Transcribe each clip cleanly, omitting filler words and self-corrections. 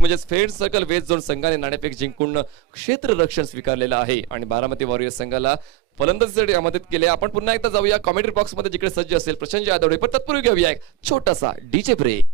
म्हणजेच friend circle waste zone संघाने नाणेफेक जिंकून क्षेत्ररक्षण स्वीकारलेलं आहे आणि बारामती वॉरियर्स संघाला फलंदाजीसाठी आमंत्रित केले. आपण पुन्हा एकदा जाऊया कॉमेंट्री बॉक्स मध्ये जिकडे सज्ज असेल प्रशांत यादव. पण तत्पूर्वी घेऊया एक छोटासा डीजे ब्रेक.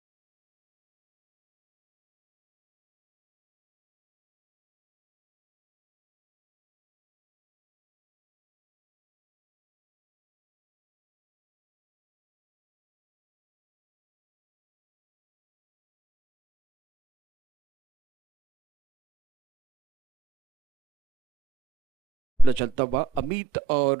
चलता हुआ अमित और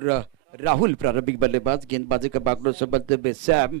राहुल प्रारंभिक बल्लेबाज, गेंदबाजी का बागडोर संबंध में सैम,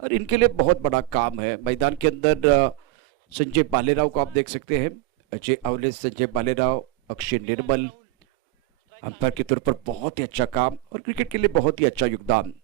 और इनके लिए बहुत बड़ा काम है मैदान के अंदर। संजय बालेराव को आप देख सकते हैं, अजय अवले, संजय बालेराव, अक्षय निर्मल अंपायर के तौर पर बहुत ही अच्छा काम और क्रिकेट के लिए बहुत ही अच्छा योगदान।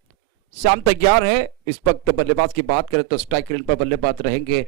सैम तैयार है। इस वक्त बल्लेबाज की बात करें तो स्ट्राइक रेंज पर बल्लेबाज रहेंगे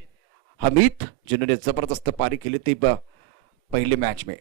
हमीद, जिन्होंने जबरदस्त पारी खेली थी पहले मैच में।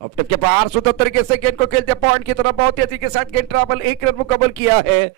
अब तक के बाहर सुंदर तरीके से गेंद को खेलते पॉइंट की तरफ, बहुत तेजी के साथ गेंद ट्रैवल, एक रन मुकम्मल किया है।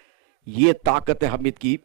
ये ताकत है हमीद की।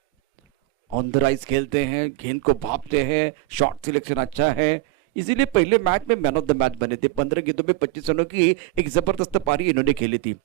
ऑन द राइज खेलते हैं, गेंद को भापते हैं, शॉट सिलेक्शन अच्छा है, इसीलिए पहले मैच में मैन ऑफ द मैच बने थे। 15 गेंदों में 25 रनों की एक जबरदस्त पारी इन्होंने खेली थी।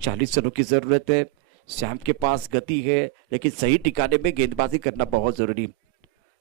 40 रनों की जरूरत है। सैम के पास गति है, लेकिन सही ठिकाने में गेंदबाजी करना बहुत जरूरी।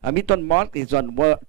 Amit on mark is on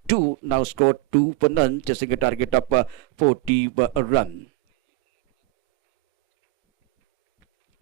2, now scored 2 for none, chasing a target of 40 run.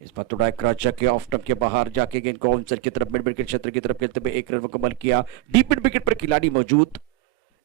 इस बार थोड़ा क्रॉच के ऑफ स्टंप के बाहर जाके गेंद को ऑनसाइड की तरफ, मिड विकेट क्षेत्र की तरफ खेलते हुए एक रन मुकम्मल किया। डीप मिड विकेट पर खिलाड़ी मौजूद,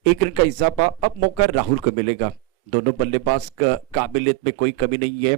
एक रन का इजाफा। अब मौका राहुल को मिलेगा। दोनों बल्लेबाज का काबिलियत में कोई कमी नहीं है।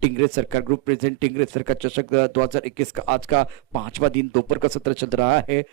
टिंगरे सरकार ग्रुप प्रेजेंट टिंगरे सरकार चषक 2021 का आज का 5वां दिन दोपहर का सत्र चल रहा है।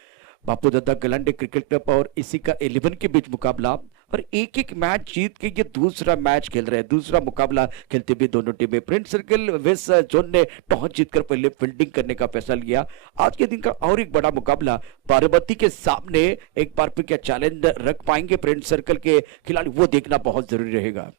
बापू दादा गलांडे क्रिकेट क्लब और इसी का 11 के बीच मुकाबला, और एक एक मैच जीत के ये दूसरा मैच खेल रहे हैं, दूसरा मुकाबला खेलते हुए दोनों टीमें। फ्रेंड सर्कल वेस्ट जोन ने टॉस जीतकर पहले फील्डिंग करने का फैसला लिया। आज के दिन का और एक बड़ा मुकाबला बारामती के सामने, एक बार फिर क्या चैलेंज रख पाएंगे फ्रेंड सर्कल के खिलाड़ी, वो देखना बहुत जरूरी रहेगा।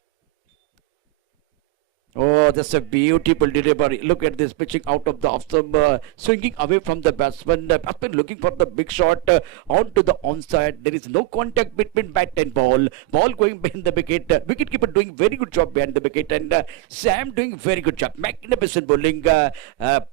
Oh, that's a beautiful delivery. Look at this, pitching out of the off stump, swinging away from the batsman. Batsman looking for the big shot onto the onside. There is no contact between bat and ball. Ball going behind the wicket. Wicketkeeper doing very good job behind the wicket, and Sam doing very good job. Magnificent bowling.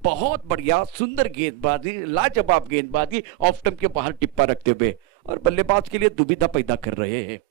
बहुत बढ़िया सुंदर गेंदबाजी, लाजवाब गेंदबाजी, off stump के बाहर टिप्पा रखते हुए, और बल्लेबाज के लिए दुविधा पैदा कर रहे हैं।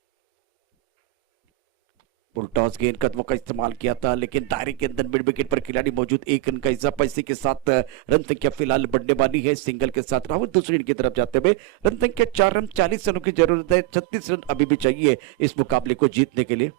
टॉस गेंद कदमों का इस्तेमाल किया था, लेकिन दायरे के अंदर मिड विकेट पर खिलाड़ी मौजूद, एक रन का इजाफा। इसी के साथ रन संख्या फिलहाल बढ़ने वाली है। सिंगल के साथ राहुल दूसरी की तरफ जाते हुए, रन संख्या 4 रन, 40 रनों की जरूरत है। 36 रन अभी भी चाहिए इस मुकाबले को जीतने के लिए।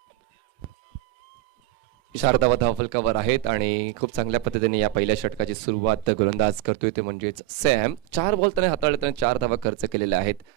4 धावा धावफलकावर आहेत आणि खूप चांगल्या पद्धतीने या पहिल्या षटकाची सुरुवात गोलंदाज करतोय ते म्हणजेच सॅम। 4 बॉल त्याने हाताळले, त्याने 4 धावा खर्च केलेल्या आहेत।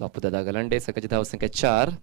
बापूदादा गलांडे, संघाची धावसंख्या 4।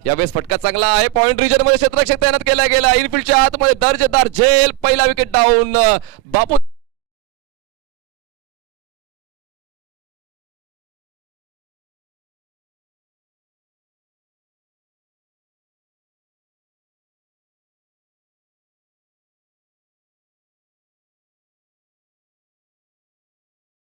यावेळेस फटका चांगला आहे, पॉइंट रिजन मध्ये क्षेत्ररक्षक तैनात केला गेला। इनफील्डच्या आतमध्ये दर्जेदार झेल, पहिला विकेट डाऊन। बापू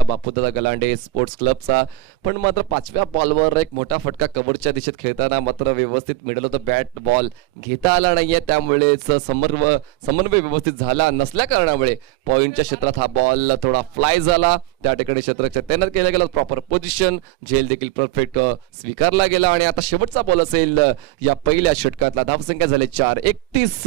बापूदादा गलांडे स्पोर्ट्स क्लबचा, पण मात्र 5व्या बॉलवर एक मोठा फटका कव्हरच्या दिशेत खेळताना मात्र व्यवस्थित middle of the bat ball घेता आला नाहीये, त्यामुळेच समन्वय व्यवस्थित झाला नसल्या कारणामुळे पॉइंटच्या क्षेत्रात हा बॉल थोडा फ्लाय झाला। त्या ठिकाणी क्षेत्ररक्षक तैनात केला गेला, प्रॉपर पोझिशन, झेल देखील परफेक्ट स्वीकारला गेला। आणि आता शेवटचा बॉल असेल या पहिल्या षटकातला। धावसंख्या झाले 4। 31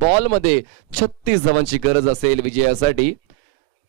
बॉल मध्ये 36 धावांची गरज असेल विजयासाठी।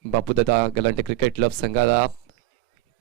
बापूदादा गलांडे क्रिकेट क्लब संघाला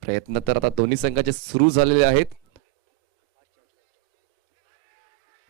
प्रयत्न तर आता दोन्ही संघाचे सुरू झालेले आहेत।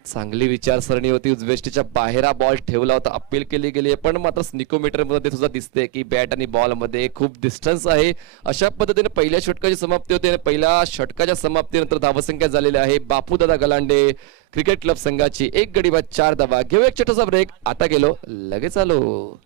चांगली विचारसरणी होती, उजवेष्टीच्या बाहेर हा बॉल ठेवला होता, अपील केली गेली, पण मात्र स्निकोमीटर मध्ये सुद्धा दिसते की बॅट आणि बॉल मध्ये खूप डिस्टन्स आहे। अशा पद्धतीने पहिल्या षटकाची समाप्ती होते आणि पहिल्या षटकाच्या समाप्तीनंतर धावसंख्या झालेली आहे बापूदादा गलांडे क्रिकेट क्लब संघाची 1 गडी बाद 4 धावा। घेऊ एक छोटासा ब्रेक, आता गेलो लगेच आलो।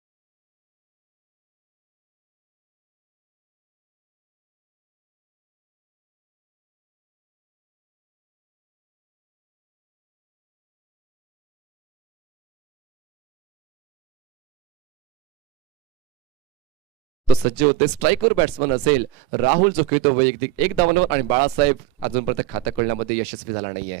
तो सज्ज होते. स्ट्राईकवर बॅट्समन असेल राहुल, जो खेळतो वैयक्तिक 1 धावांवर, आणि बाळासाहेब अजूनपर्यंत खातं खोलण्यामध्ये यशस्वी झाला नाहीये.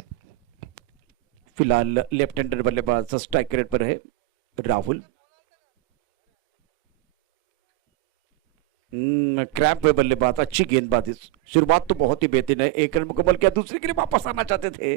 फिलहाल लेफ्ट हैंडर बल्लेबाज स्ट्राइक रेट पर है राहुल. क्रैप में बल्लेबाज, अच्छी गेंदबाजी. शुरुआत तो बहुत ही बेहतरीन है, 1 रन मुकम्मल किया, दूसरे के लिए वापस आना चाहते थे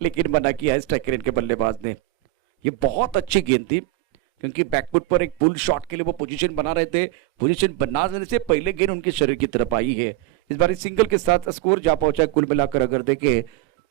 लेकिन मना किया है स्ट्राइक रेट के बल्लेबाज ने. ये बहुत अच्छी गेंद थी क्योंकि बैकफुट पर एक पुल शॉट के लिए वो पोजीशन बना रहे थे. पोजीशन बनाने से पहले गेंद उनके शरीर की तरफ आई है. इस बार सिंगल के साथ स्कोर जा पहुंचा है. कुल मिलाकर अगर देखें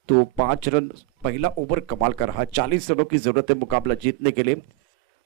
तो 5 रन. पहला ओवर कमाल का रहा. 40 रनों की जरूरत है मुकाबला जीतने के लिए.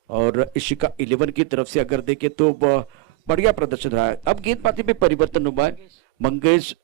और इशिका 11 की तरफ से अगर देखें तो बढ़िया प्रदर्शन रहा है. अब गेंदबाजी में परिवर्तन हुआ है. मंगेश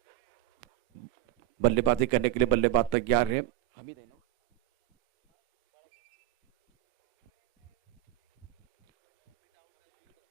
बल्लेबाजी करने के लिए बल्लेबाज तैयार है.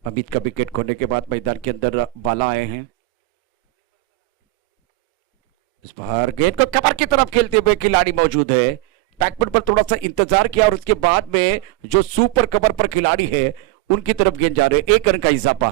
अमित का विकेट खोने के बाद मैदान के अंदर बाला आए हैं. इस बार गेंद को कवर की तरफ खेलते हुए खिलाड़ी मौजूद है. बैकफुट पर थोड़ा सा इंतजार किया और उसके बाद में जो सुपर कवर पर खिलाड़ी है उनकी तरफ गेंद जा रहे हैं. 1 रन का इजाफा.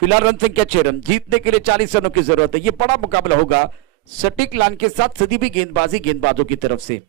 फिलहाल रन संख्या 6 रन. जीतने के लिए 40 रनों की जरूरत है. यह बड़ा मुकाबला होगा. सटीक लाइन के साथ सदी भी गेंदबाजी गेंदबाजों की तरफ से.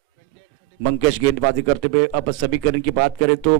मंगेश गेंदबाजी करते हुए. अब समीकरण की बात करें तो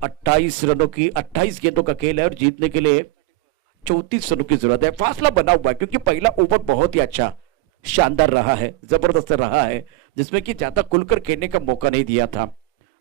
28 रनों की 28 गेंदों का खेल है और जीतने के लिए 34 रनों की जरूरत है. फासला बना हुआ है क्योंकि पहला ओवर बहुत ही अच्छा शानदार रहा है, जबरदस्त रहा है, जिसमें कि ज्यादा खुलकर खेलने का मौका नहीं दिया था.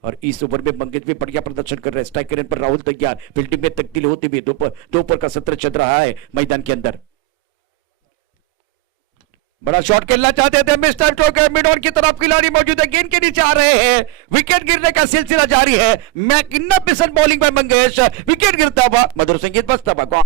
और इस ओवर में मंगेश भी बढ़िया प्रदर्शन कर रहे हैं. स्ट्राइक रेट पर राहुल तैयार. फील्डिंग में तब्दीली होती हुई दोपहर का सत्र चल रहा है मैदान के अंदर. बड़ा शॉट खेलना चाहते थे मिस्टर स्टोकर. मिड ऑन की तरफ खिलाड़ी मौजूद है. गेंद के नीचे आ रहे हैं. विकेट गिरने का सिलसिला जारी है. Magnificent bowling bye Mangesh. Wicket गिरता हुआ, मधुर संगीत बजता हुआ.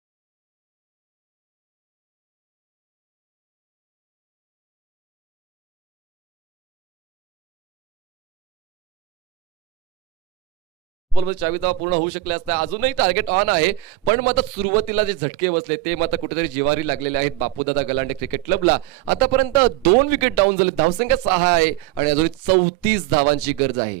बॉलमध्ये 40 धावा पूर्ण होऊ शकल्या असत्या. अजूनही टार्गेट ऑन आहे, पण मात्र सुरुवातीला जे झटके बसले ते मात्र कुठेतरी जिवारी लागलेले आहेत बापूदादा गलांडे क्रिकेट क्लबला. आतापर्यंत 2 विकेट डाऊन झाले. धावसंख्या 6 आहे आणि अजून 34 धावांची गरज आहे.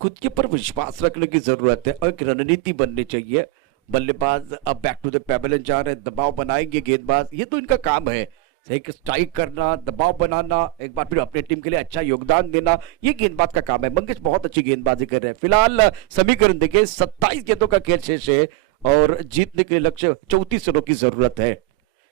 खुद के ऊपर विश्वास रखने की जरूरत है और एक रणनीति बननी चाहिए. बल्लेबाज अब बैक टू द पेवेलियन जा रहे हैं. दबाव बनाएंगे गेंदबाज. ये तो इनका काम है. एक स्ट्राइक करना, दबाव बनाना, एक बार फिर अपने टीम के लिए अच्छा योगदान देना, ये गेंदबाज का काम है. मंगेश बहुत अच्छी गेंदबाजी कर रहे हैं. फिलहाल समीकरण देखिए, 27 गेंदों का खेल शेष है और जीतने के लिए लक्ष्य 34 रनों की जरूरत है.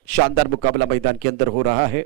शानदार मुकाबला मैदान के अंदर हो रहा है.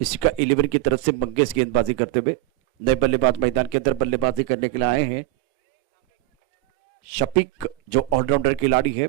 इसी का 11 की तरफ से मंगेश गेंदबाजी करते हुए. नए बल्लेबाज मैदान के अंदर बल्लेबाजी करने के लिए आए हैं. शफीक जो ऑलराउंडर खिलाड़ी है,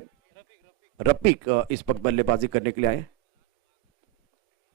रफीक इस वक्त बल्लेबाजी करने के लिए आए.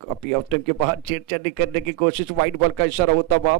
काफी ऑफ टाइम के बाहर छेड़छाड़ी करने की कोशिश. वाइड बॉल का इशारा होता हुआ.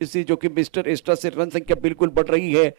इसी जो कि मिस्टर एक्स्ट्रा से रन संख्या बिल्कुल बढ़ रही है.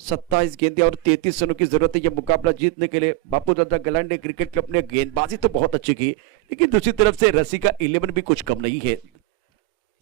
27 गेंदें और 33 रनों की जरूरत है यह मुकाबला जीतने के लिए. बापू दादा गलांडे क्रिकेट क्लब ने गेंदबाजी तो बहुत अच्छी की, लेकिन दूसरी तरफ से रसी का 11 भी कुछ कम नहीं है.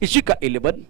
इसी का 11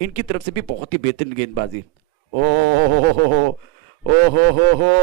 इनकी तरफ से भी बहुत ही बेहतरीन गेंदबाजी. ओ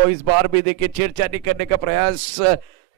इस बार भी देखिए छेड़छाड़ी करने का प्रयास.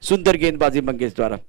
सुंदर गेंदबाजी मंगेश द्वारा.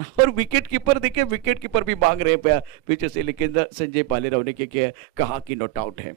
और विकेट कीपर देखिए, विकेट कीपर भी मांग रहे हैं पीछे से, लेकिन संजय पालेराव ने कहा कि नॉट आउट है.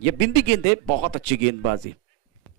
ये बिंदी गेंद है, बहुत अच्छी गेंदबाजी.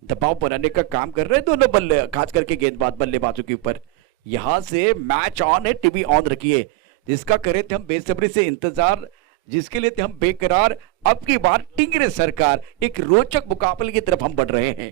दबाव बनाने का काम कर रहे हैं दोनों बल्ले, खास करके गेंदबाज बल्लेबाजों के ऊपर. यहां से मैच ऑन है, टीवी ऑन रखिए. जिसका करे थे हम बेसब्री से इंतजार, जिसके लिए थे हम बेकरार. अब की बार टिंगरे सरकार, एक रोचक मुकाबले की तरफ हम बढ़ रहे हैं.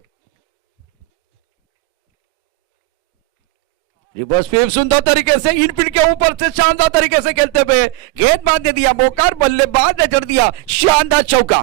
रिवर्स स्वीप सुंदर तरीके से इनफील्ड के ऊपर से शानदार तरीके से खेलते हुए गेंदबाज ने दिया मौका, बल्लेबाज ने जड़ दिया शानदार चौका.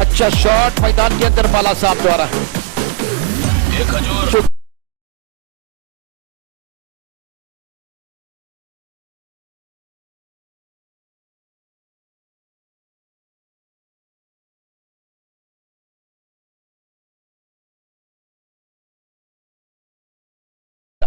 अच्छा शॉट मैदान के अंदर बाला साहब द्वारा.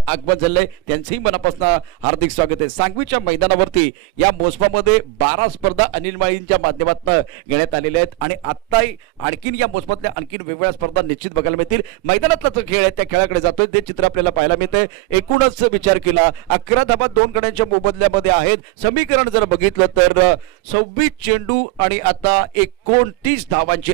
आगमन झालंय त्यांचंही मनापासून हार्दिक स्वागत आहे. सांगवीच्या मैदानावरती या मोसमामध्ये 12 स्पर्धा अनिल माळींच्या माध्यमातून घेण्यात आलेल्या आहेत आणि आता आणखीन या मोसमातल्या आणखीन वेगवेगळ्या स्पर्धा निश्चित बघायला मिळतील. मैदानातला जो खेळ आहे त्या खेळाकडे जातोय ते चित्र आपल्याला पाहायला मिळतंय. एकूणच विचार केला 11 धाबा 2 गड्यांच्या मोबदल्यामध्ये आहेत. समीकरण जर बघितलं तर 26 चेंडू आणि आता 29 धावांची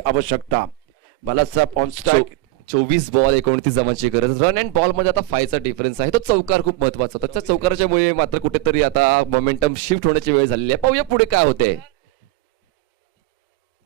आवश्यकता. बालासाहेब ऑन स्ट्राईक 24 बॉल 29 धावांची गरज. रन अँड बॉल मध्ये आता 5चा डिफरन्स आहे. तो चौकार खूप महत्वाचा होता. त्या चौकाराच्या मुळे मात्र कुठेतरी आता मोमेंटम शिफ्ट होण्याची वेळ झालेली आहे. पाहूया पुढे काय होते.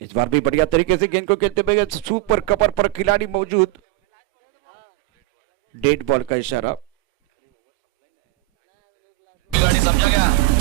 इस बार भी बढ़िया तरीके से गेंद को खेलते हुए सुपर कवर पर खिलाड़ी मौजूद. डेड बॉल का इशारा. समझा गया.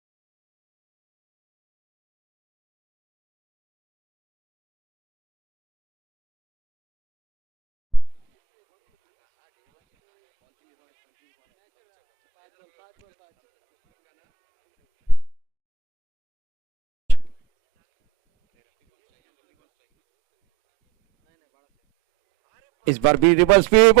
इस बार भी रिवर्स स्वीप.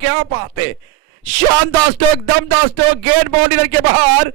क्या बात है. शानदार स्ट्रोक, दमदार स्ट्रोक, गेंद बाउंड्री के बाहर.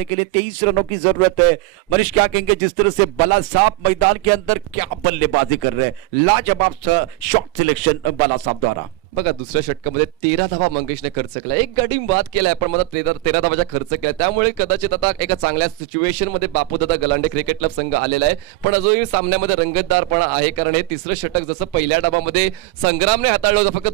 के लिए 23 रनों की जरूरत है. मनीष क्या कहेंगे जिस तरह से बाला साहब मैदान के अंदर क्या बल्लेबाजी कर रहे हैं. लाजवाब शॉट सिलेक्शन बाला साहब द्वारा. बघा दुसऱ्या षटकामध्ये 13 धावा मंगेशने खर्च केला. एक गडी बाद केलाय पण मला 13 धावाचा खर्च केला. त्यामुळे कदाचित आता एका चांगल्या सिच्युएशन मध्ये बापूदादा गलांडे क्रिकेट क्लब संघ आलेला आहे. पण अजूनही सामन्यामध्ये रंगतदारपणा आहे कारण हे तिसरं षटक जसं पहिल्या डावामध्ये संग्रामने हाताळलं होतं फक्त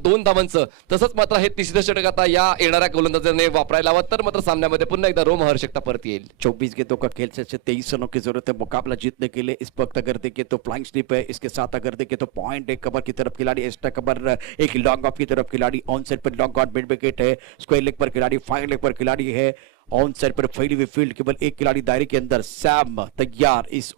2 धावांचं तसंच मात्र हे तिसरं षटक आता या येणाऱ्या गोलंदाजाने वापरायला हवं तर मात्र सामन्यामध्ये पुन्हा एकदा रोमहर्षकता परत येईल. 24 गेंदों का खेल से 23 रनों की जरूरत है मुकाबला जीतने के लिए. इस वक्त अगर देखें तो फ्लाइंग स्लिप है. इसके साथ अगर देखें तो पॉइंट एक कवर की तरफ खिलाड़ी, एक्स्ट्रा कवर एक लॉन्ग ऑफ की तरफ खिलाड़ी, ऑन साइड पर लॉन्ग ऑन मिड विकेट है, स्क्वायर लेग पर खिलाड़ी, फाइन लेग पर खिलाड़ी है, ऑन साइड पर फैली हुई फील्ड केवल एक खिलाड़ी दायरे के अंदर. सैम तैयार इस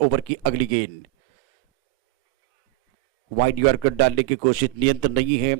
ओवर की अगली गेंद. वाइड यॉर्कर डालने की कोशिश, नियंत्रण नहीं है.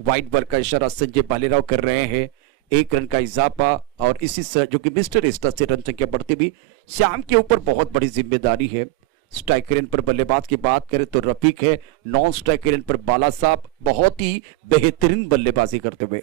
वाइड बॉल का इशारा संजय बालेराव कर रहे हैं. 1 रन का इजाफा और इसी जो कि मिस्टर एस्टा से रन संख्या बढ़ती भी. श्याम के ऊपर बहुत बड़ी जिम्मेदारी है. स्ट्राइकर एंड पर बल्लेबाज की बात करें तो रफीक है. नॉन स्ट्राइकर एंड पर बाला साहब बहुत ही बेहतरीन बल्लेबाजी करते हुए.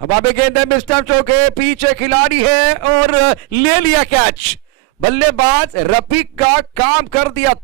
हवा में गेंद है, मिस्टर चौके पीछे खिलाड़ी है और ले लिया कैच. बल्लेबाज रफीक का काम कर दिया.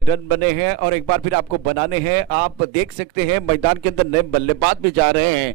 रन बने हैं और एक बार फिर आपको बनाने हैं. आप देख सकते हैं मैदान के अंदर नए बल्लेबाज भी जा रहे हैं.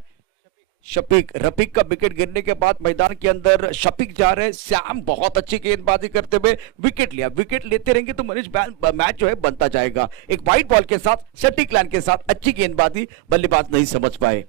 शफीक, रफीक का विकेट गिरने के बाद मैदान के अंदर शफीक जा रहे हैं. श्याम बहुत अच्छी गेंदबाजी करते हुए विकेट लिया. विकेट लेते रहेंगे तो मनीष मैच जो है बनता जाएगा. एक वाइट बॉल के साथ सटीक लाइन के साथ अच्छी गेंदबाजी बल्लेबाज नहीं समझ पाए.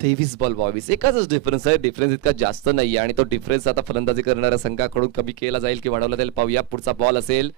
23 बॉल 22 एकाच डिफरन्स आहे. डिफरन्स इतका जास्त नाही आणि तो डिफरन्स आता फलंदाजी करणाऱ्या संघाकडून कमी केला जाईल की वाढवला जाईल पाहूया. पुढचा बॉल असेल.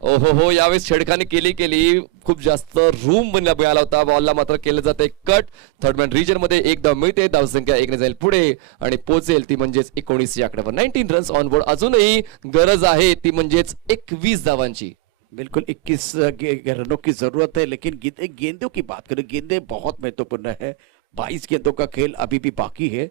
ओहो हो यावेळेस छेडखानी केली खूप जास्त रूम मिळाला होता. बॉलला मात्र केलं जाते कट. थर्ड मॅन रिजन मध्ये एक धाव मिळते. धावसंख्या 1 ने जाईल पुढे आणि पोहोचेल ती म्हणजेच 19 या आकड्यावर. 19 रन्स ऑन बोर्ड. अजूनही गरज आहे ती म्हणजेच 21 धावांची. बिल्कुल 21 रनों की जरूरत है. लेकिन गेंदों की बात करें, गेंदें बहुत महत्वपूर्ण है. 22 गेंदों का खेल अभी भी बाकी है.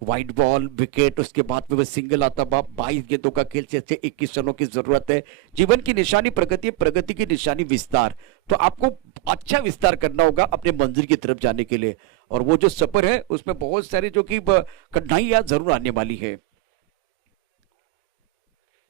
वाइट बॉल विकेट, उसके बाद में वह सिंगल आता. 22 गेंदों का खेल से 21 रनों की जरूरत है. जीवन की निशानी प्रगति, प्रगति की निशानी विस्तार. तो आपको अच्छा विस्तार करना होगा अपने मंजिल की तरफ जाने के लिए. और वो जो सफर है उसमें बहुत सारी जो कि कठिनाइयां जरूर आने वाली है.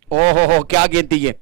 ओहो क्या गेंद थी ये.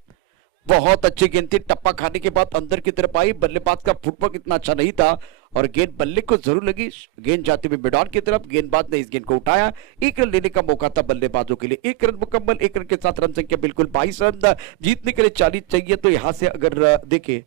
बहुत अच्छी गेंद थी, टप्पा खाने के बाद अंदर की तरफ आई, बल्लेबाज का फुटवर्क इतना अच्छा नहीं था और गेंद बल्ले को जरूर लगी। गेंद जाती हुई मिडॉन की तरफ, गेंदबाज ने इस गेंद को उठाया। 1 रन लेने का मौका था बल्लेबाजों के लिए। 1 रन मुकम्मल, 1 रन के साथ रन संख्या बिल्कुल 22 रन। जीतने के लिए 40 चाहिए, तो यहां से अगर देखे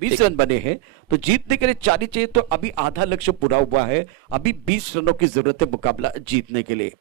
20 रन बने हैं तो जीतने के लिए 40 चाहिए, तो अभी आधा लक्ष्य पूरा हुआ है। अभी 20 रनों की जरूरत है मुकाबला जीतने के लिए।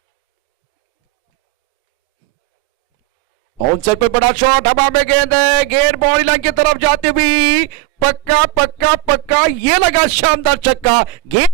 ऑनसाइड पे बड़ा शॉट, हवा में गेंद है, गेंद बाउंड्री लाइन की तरफ जाती हुई, पक्का पक्का पक्का, ये लगा शानदार छक्का। गेंद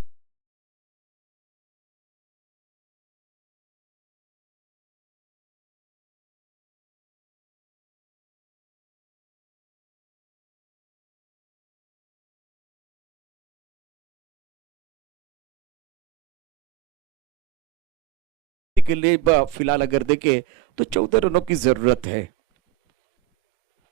के लिए फिलहाल अगर देखें तो 14 रनों की जरूरत है।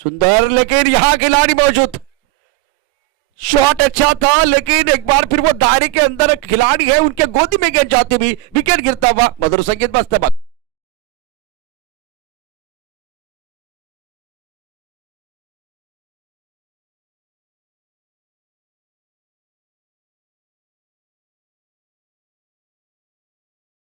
सुंदर, लेकिन यहां खिलाड़ी मौजूद, शॉट अच्छा था लेकिन एक बार फिर वो दायरे के अंदर खिलाड़ी है, उनके गोदी में गेंद जाती हुई, विकेट गिरता हुआ, मधुर संगीत बजता।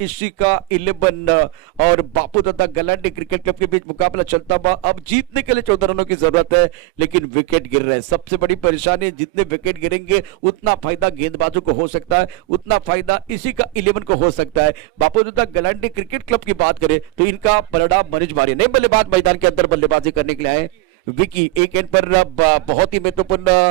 इसी का 11 और बापू दादा गलांडी क्रिकेट क्लब के बीच मुकाबला चलता हुआ। अब जीतने के लिए 14 रनों की जरूरत है, लेकिन विकेट गिर रहे हैं। सबसे बड़ी परेशानी, जितने विकेट गिरेंगे उतना फायदा गेंदबाजों को हो सकता है, उतना फायदा इसी का 11 को हो सकता है। बापू दादा गलांडी क्रिकेट क्लब की बात करें तो इनका पलड़ा मनीष मारी, नए बल्लेबाज मैदान के अंदर बल्लेबाजी करने के लिए आए। विकी एक एंड पर बहुत ही महत्वपूर्ण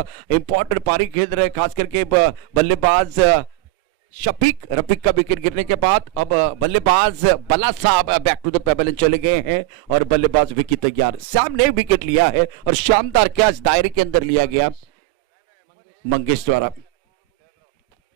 इंपॉर्टेंट पारी खेल रहे, खास करके बल्लेबाज शफीक रफीक का विकेट गिरने के बाद अब बल्लेबाज बला साहब बैक टू द पेबल चले गए हैं और बल्लेबाज विकी तैयार। श्याम ने विकेट लिया है और शानदार कैच दायरे के अंदर लिया गया मंगेश द्वारा।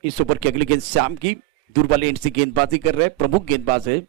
इस ओवर की अगली गेंद श्याम की, दूर वाले एंड से गेंदबाजी कर रहे हैं, प्रमुख गेंदबाज है।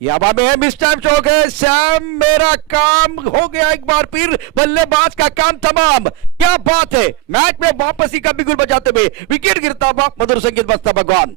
याबा में है, मिस टाइम चौक है, श्याम मेरा काम हो गया, एक बार फिर बल्लेबाज का काम तमाम। क्या बात है, मैच में वापसी का बिगुल बजाते हुए विकेट गिरता हुआ, मधुर संगीत बजता भगवान।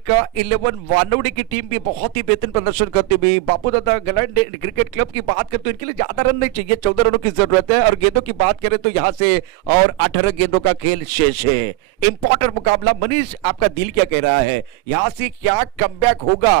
का 11 वानवड़े की टीम भी बहुत ही बेहतरीन प्रदर्शन करती हुई। बापू दादा गलांडी क्रिकेट क्लब की बात करते तो इनके लिए ज्यादा रन नहीं चाहिए, 14 रनों की जरूरत है। और गेंदों की बात करें तो यहां से और 18 गेंदों का खेल शेष है। इंपॉर्टेंट मुकाबला। मनीष, आपका दिल क्या कह रहा है, यहां से क्या कमबॅक होगा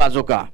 बाजू का?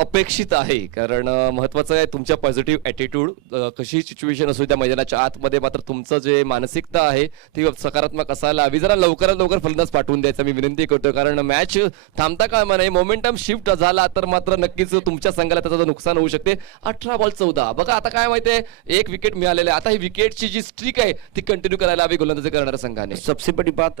अपेक्षित आहे, कारण महत्वाचं आहे तुमच्या पॉझिटिव्ह ॲटिट्यूड। कशी सिच्युएशन असू त्या मैदानाच्या आतमध्ये मात्र तुमचं जे मानसिकता आहे ती सकारात्मक असायला हवी। जरा लवकरात लवकर फलंदाज पाठवून द्यायचा मी विनंती करतोय, कारण मॅच थांबता कामा नये। मोमेंटम शिफ्ट झाला तर मात्र नक्कीच तुमच्या संघाला त्याचं नुकसान होऊ शकते। 18 बॉल 14, बघा आता काय माहितीये, एक विकेट मिळालेले, आता ही विकेटची जी स्ट्रीक आहे ती कंटिन्यू करायला हवी गोलंदाजी करणाऱ्या संघाने। सबसे बड़ी बात,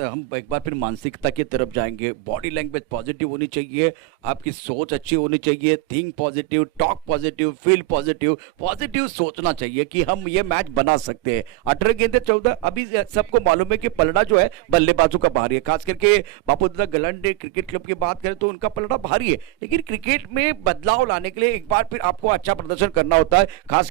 हम एक बार फिर मानसिकता की तरफ जाएंगे। बॉडी लैंग्वेज पॉजिटिव होनी चाहिए, आपकी सोच अच्छी होनी चाहिए, think positive, talk positive, feel positive, positive सोचना चाहिए कि हम ये मैच बना सकते हैं। 18 गेंदे 14, अभी सबको मालूम है कि पलड़ा जो है बल्लेबाजों का भारी है। खास करके बापू दादा गलांडी क्रिकेट क्लब की बात करें तो उनका पलड़ा भारी है, लेकिन क्रिकेट में बदलाव लाने के लिए एक बार फिर आपको अच्छा प्रदर्शन करना होता है। खास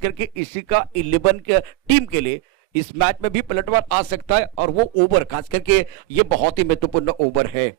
करके इसी का 11 टीम के लिए इस मैच में भी पलटवार आ सकता है, और वो ओवर, खास करके ये बहुत ही महत्वपूर्ण ओवर है।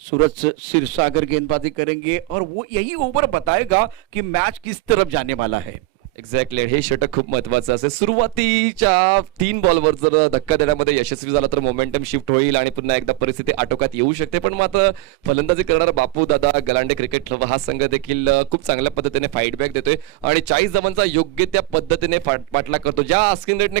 सूरज क्षीरसागर गेंदबाजी करेंगे और वो यही ओवर बताएगा कि मैच किस तरफ जाने वाला है। एक्झॅक्टली, हे षटक खूप महत्वाचं असेल। सुरुवातीच्या 3 बॉलवर जर धक्का देण्यामध्ये यशस्वी झाला तर मोमेंटम शिफ्ट होईल आणि पुन्हा एकदा परिस्थिती आटोक्यात येऊ शकते। पण मात्र फलंदाजी करणारा बापू दादा गलांडे क्रिकेट क्लब हा संघ देखील खूप चांगल्या पद्धतीने फाईट बॅक देतोय आणि 40 धावांचा योग्य त्या पद्धतीने पाठलाग करतो। ज्या आस्किन रेटने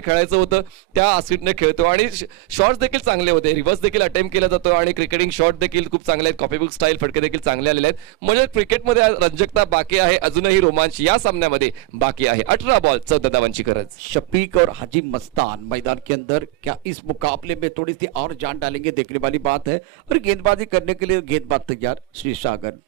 खेळायचं होतं त्या आस्किनने खेळतो आणि शॉट्स देखील चांगले होते, रिव्हर्स देखील अटेम्प्ट केला जातो आणि क्रिकेटिंग शॉट देखील खूप चांगले आहेत, कॉपीबुक स्टाईल फटके देखील चांगले आलेले आहेत। म्हणजे क्रिकेटमध्ये रंजकता बाकी आहे, अजूनही रोमांच या सामन्यामध्ये बाकी आहे। 18 बॉल 14 धावांची गरज। शफीक और हाजी मस्तान मैदान के अंदर, क्या इस मुकाबले में थोड़ी सी और जान डालेंगे, देखने वाली बात है। और गेंदबाजी करने के लिए गेंदबाज तैयार क्षीरसागर।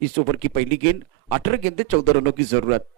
इस ओवर की पहली गेंद, 18 गेंदे 14 रनों की जरूरत।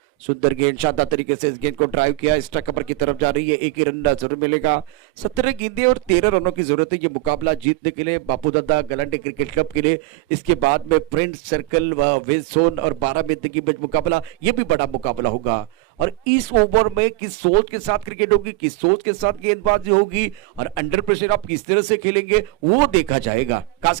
सुंदर गेंद, शानदार तरीके से इस गेंद को ड्राइव किया, स्ट्राइक कवर की तरफ जा रही है, एक ही रन जरूर मिलेगा। 17 गेंदें और 13 रनों की जरूरत है ये मुकाबला जीतने के लिए बापू दादा गलांडे क्रिकेट क्लब के लिए। इसके बाद में फ्रेंड्स सर्कल वेजोन और 12 में की बीच मुकाबला, ये भी बड़ा मुकाबला होगा। और इस ओवर में किस सोच के साथ क्रिकेट होगी, किस सोच के साथ गेंदबाजी होगी और अंडर प्रेशर आप किस तरह से खेलेंगे वो देखा जाएगा, खास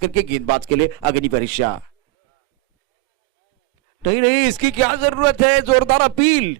करके गेंदबाज के लिए अग्नि परीक्षा। नहीं नहीं, इसकी क्या जरूरत है, जोरदार अपील।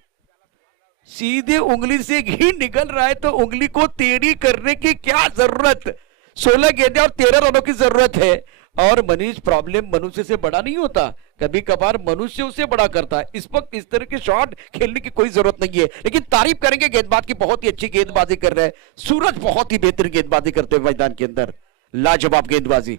सीधे उंगली से घी निकल रहा है तो उंगली को टेढ़ी करने की क्या जरूरत। 16 गेंदें और 13 रनों की जरूरत है। और मनीष, प्रॉब्लम मनुष्य से बड़ा नहीं होता, कभी कभार मनुष्य उससे बड़ा करता है। इस वक्त इस तरह के शॉट खेलने की कोई जरूरत नहीं है, लेकिन तारीफ करेंगे गेंदबाज की, बहुत ही अच्छी गेंदबाजी कर रहे हैं सूरज, बहुत ही बेहतरीन गेंदबाजी करते हुए मैदान के अंदर, लाजवाब गेंदबाजी।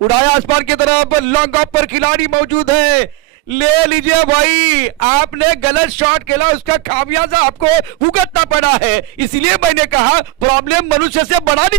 उड़ाया आसमान की तरफ, लॉन्ग ऑफ पर खिलाड़ी मौजूद है, ले लीजिए भाई, आपने गलत शॉट खेला, उसका खामियाजा आपको भुगतना पड़ा है। इसलिए मैंने कहा प्रॉब्लम मनुष्य से बड़ा नहीं।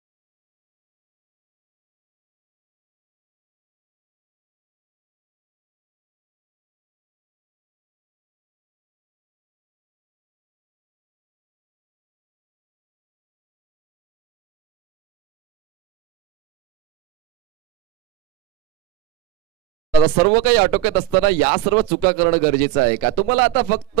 आता सर्व काही आटोक्यात असताना या सर्व चुका करणं गरजेचं आहे का? तुम्हाला आता फक्त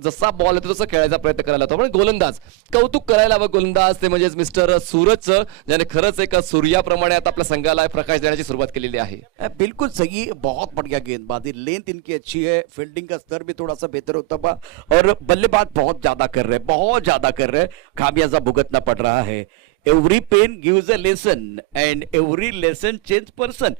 जसा बॉल येतो तसा खेळायचा प्रयत्न करायला हवा, पण गोलंदाज कौतुक करायला हवं, गोलंदाज ते म्हणजेच मिस्टर सूरजचं, ज्याने खरंच एक सूर्याप्रमाणे आता आपल्या संघाला प्रकाश देण्याची सुरुवात केलेली आहे। बिल्कुल सही, बहुत बढ़िया गेंदबाजी, लेंथ इनकी अच्छी है, फील्डिंग का स्तर भी थोड़ा सा बेहतर होता हुआ, और बल्लेबाज बहुत ज्यादा कर रहे हैं, बहुत ज्यादा कर रहे हैं, खामियाजा भुगतना पड़ रहा है। Every pain gives a lesson and every lesson change person.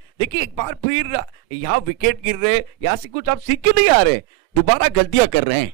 देखिए एक बार फिर यहाँ विकेट गिर रहे, यहाँ से कुछ आप सीख के नहीं आ रहे, दोबारा गलतियां कर रहे हैं।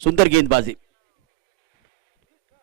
सुंदर गेंदबाजी,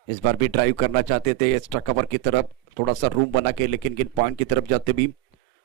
इस बार भी ड्राइव करना चाहते थे एक्स्ट्रा कवर की तरफ, थोड़ा सा रूम बना के, लेकिन गेंद पॉइंट की तरफ जाते भी।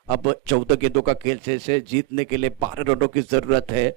अब 14 गेंदों का खेल से जीतने के लिए 12 रनों की जरूरत है।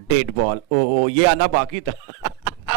डेड बॉल, ओहो ये आना बाकी था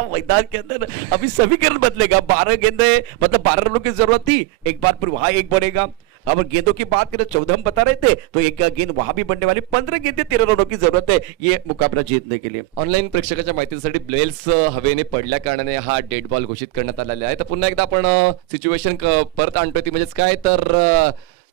मैदान के अंदर अभी समीकरण बदलेगा। 12 गेंदे मतलब 12 रनों की जरूरत थी, एक बार फिर वहां एक बढ़ेगा। अब गेंदों की बात करें, 14 हम बता रहे थे, तो एक गेंद वहां भी बनने वाली, 15 गेंदे 13 रनों की जरूरत है ये मुकाबला जीतने के लिए। ऑनलाईन प्रेक्षकाच्या माहितीसाठी ब्लेल्स हवेने पडल्या कारणाने हा डेड बॉल घोषित करण्यात आलेला आहे। तर पुन्हा एकदा आपण सिच्युएशन परत आणतोय, ती म्हणजेच काय तर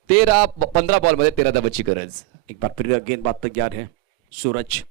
15 बॉलमध्ये 13 धावांची गरज। एक बार फिर गेंदबाज तैयार है, सूरज,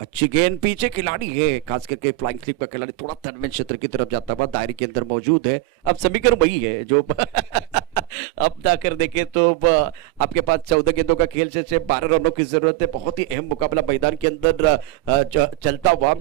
अच्छी गेंद, पीछे खिलाड़ी है, खास करके फ्लाइंग स्लिप का खिलाड़ी थोड़ा थर्ड मैन क्षेत्र की तरफ जाता हुआ दायरे के अंदर मौजूद है। अब समीकरण वही है जो अब जाकर देखें तो आपके पास 14 गेंदों का खेल से 12 रनों की जरूरत है। बहुत ही अहम मुकाबला मैदान के अंदर चलता हुआ।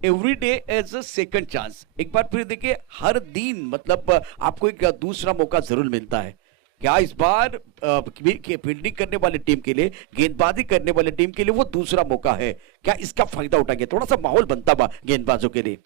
Every day as a second chance, एक बार फिर देखिए हर दिन मतलब आपको एक दूसरा मौका जरूर मिलता है। क्या इस बार फील्डिंग करने वाली टीम के लिए, गेंदबाजी करने वाली टीम के लिए वो दूसरा मौका है, क्या इसका फायदा उठाएंगे? थोड़ा सा माहौल बनता हुआ गेंदबाजों के लिए।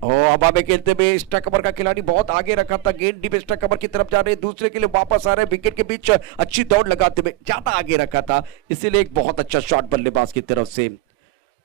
हवा में खेलते हुए स्ट्राइक कवर का खिलाड़ी बहुत आगे रखा था, गेंद डीप स्ट्राइक कवर की तरफ जा रहे, दूसरे के लिए वापस आ रहे, विकेट के बीच अच्छी दौड़ लगाते हुए ज्यादा आगे रखा था, इसीलिए एक बहुत अच्छा शॉट बल्लेबाज की तरफ से।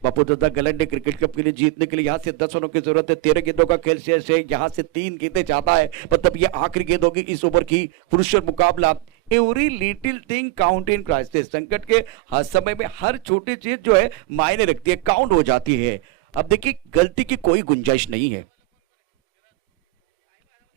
बापू दादा गलांडे क्रिकेट क्लब के लिए जीतने के लिए यहाँ से 10 रनों की जरूरत है। 13 गेंदों का खेल शेष है, यहाँ से 3 गेंदें ज्यादा है, मतलब ये आखिरी गेंद होगी इस ओवर की। क्रुशियल मुकाबला, every little thing count in crisis, संकट के हर समय में हर छोटी चीज जो है मायने रखती है, काउंट हो जाती है। अब देखिए गलती की कोई गुंजाइश नहीं है।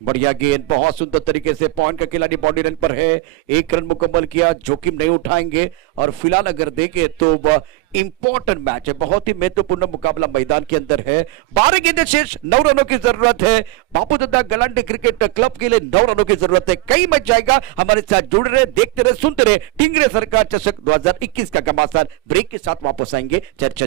बढ़िया गेंद, बहुत सुंदर तरीके से पॉइंट का खिलाड़ी बॉडी रन पर है, 1 रन मुकम्मल किया, जोखिम नहीं उठाएंगे। और फिलहाल अगर देखें तो इंपॉर्टेंट मैच है, बहुत ही महत्वपूर्ण मुकाबला मैदान के अंदर है। 12 गेंदें शेष, 9 रनों की जरूरत है। बापू दादा गलांडे क्रिकेट क्लब के लिए 9 रनों की जरूरत है। कई मैच जाएगा, हमारे साथ जुड़ रहे, देखते रहे, सुनते रहे। टिंगरे सरकार चषक 2021 का घमासान, ब्रेक के साथ वापस आएंगे, चर्चा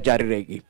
जारी रहेगी।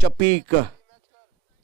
Chapik.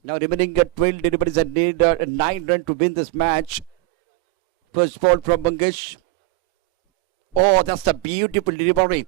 Now remaining 12 deliveries and need 9 runs to win this match. First ball from Mangesh. Oh, that's a beautiful delivery.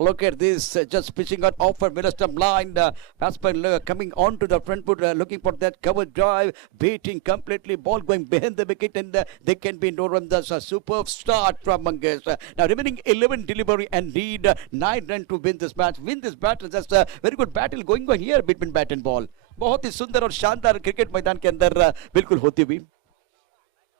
Look at this, just pitching it off for middle stump line. Batsman coming on to the front foot, looking for that cover drive, baiting completely, ball going behind the wicket, and there can be no run. That's a superb start from Mangesh. Now remaining 11 delivery and need 9 runs to win this match. Win this battle, just a very good battle going on here between bat and ball. बहुत ही सुंदर और शानदार cricket मैदान के अंदर बिल्कुल होती हुई.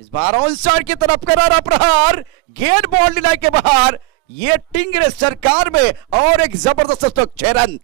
इस बार ऑन साइड की तरफ करारा प्रहार, गेंद बॉल लाइन के बाहर. ये टिंगरे सरकार में और एक जबरदस्त 6 रन.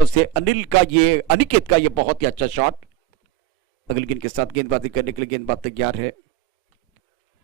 से अनिकेत का ये बहुत ही अच्छा शॉट. अगली गेंद के साथ गेंदबाजी करने के लिए गेंदबाज तैयार है.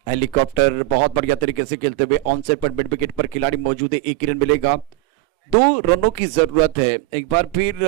हेलीकॉप्टर बहुत बढ़िया तरीके से खेलते हुए ऑन साइड पर मिड विकेट पर खिलाड़ी मौजूद है. 1 रन मिलेगा. 2 रनों की जरूरत है. एक बार फिर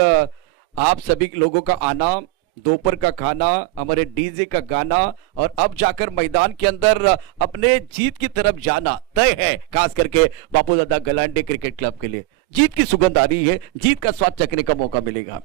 आप सभी लोगों का आना, दोपहर का खाना, हमारे डीजे का गाना और अब जाकर मैदान के अंदर अपने जीत की तरफ जाना तय है. खास करके बापू दादा गलांडे क्रिकेट क्लब के लिए जीत की सुगंध आ रही है. जीत का स्वाद चखने का मौका मिलेगा.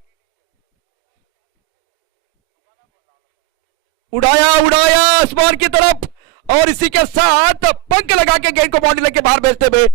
उड़ाया आसमान की तरफ और इसी के साथ पंख लगा के गेंद को बाउंड्री लाइन के बाहर भेजते हुए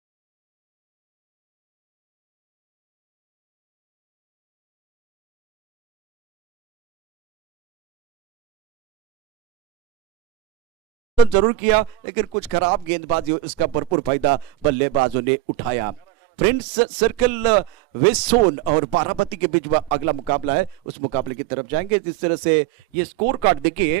जरूर किया, लेकिन कुछ खराब गेंदबाजी इसका भरपूर फायदा बल्लेबाजों ने उठाया. फ्रेंड्स सर्कल वेस्टोन और बाराबती के बीच अगला मुकाबला है. उस मुकाबले की तरफ जाएंगे. जिस तरह से ये स्कोर कार्ड देखिए,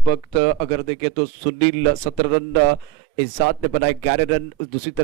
वक्त अगर देखें तो सुनील 17 रन, इजाद ने बनाए 11 रन. दूसरी तरफ